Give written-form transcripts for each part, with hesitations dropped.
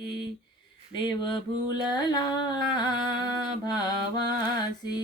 देव भुलला भावासी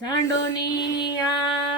सांडोनिया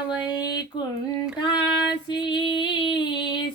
वैकुंठासी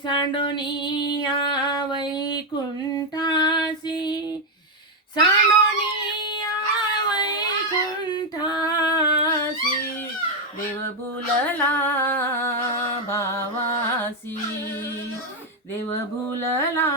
सांडोनिया वैकुंठासी सांडोनिया वैकुंठासी देव भुलला भावासी देव भुलला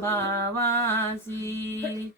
भावासी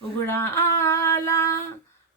उघडा आला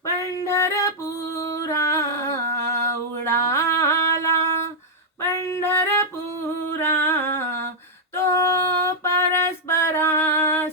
पंढरपुरा उघडा आला पंढरपुरा तो परस्परा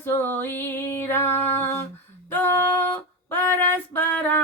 सोयीरा तो परस्परा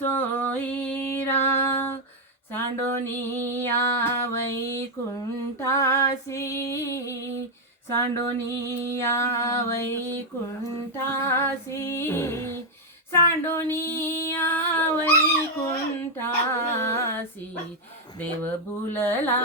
सोयीरा सांडोनिया वैकुंठासी सांडोनिया वैकुंठासी सांडोनिया वैकुंठासी देव भुलला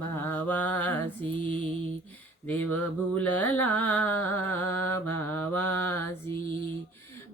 भावासी देव भुलला भावासी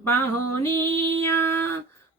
पाहुनिया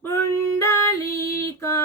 पुंडलिका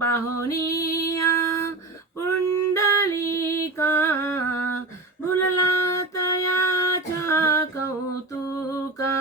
पाहुनिया पुंडलिका भुलला तयाच्या कौतुका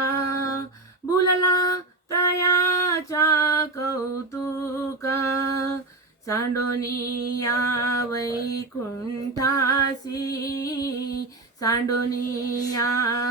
भुलला तयाच्या कौतुका सांडोनिया वैकुंठासी सांडोनिया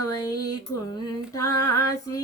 वैकुंठासी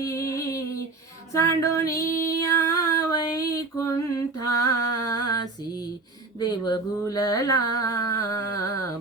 सांडोनिया वैकुंठासी देव भुलला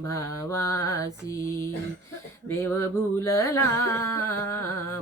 भावासी देव भुलला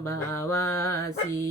भावासी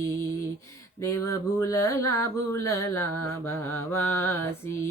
देव भुलला भुलला भावासी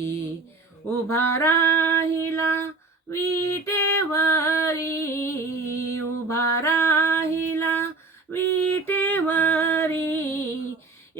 उभा राहिला विटेवरी उभा राहिला विटेवरी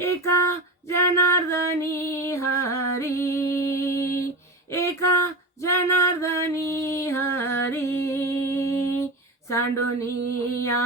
एका जनार्दनी हरी एका जनार्दनी हरी सांडोनिया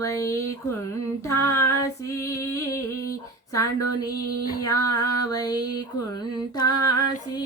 वैकुंठासी सांडोनिया वैकुंठासी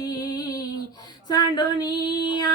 सांडोनिया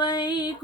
वैकुंठासी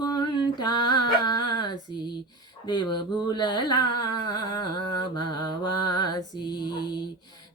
देव भुलला भावासी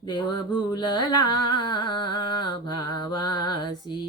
देव भुलला भावासी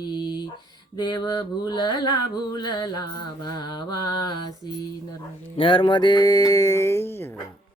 देव भुलला भुलला भावासी नर्मदे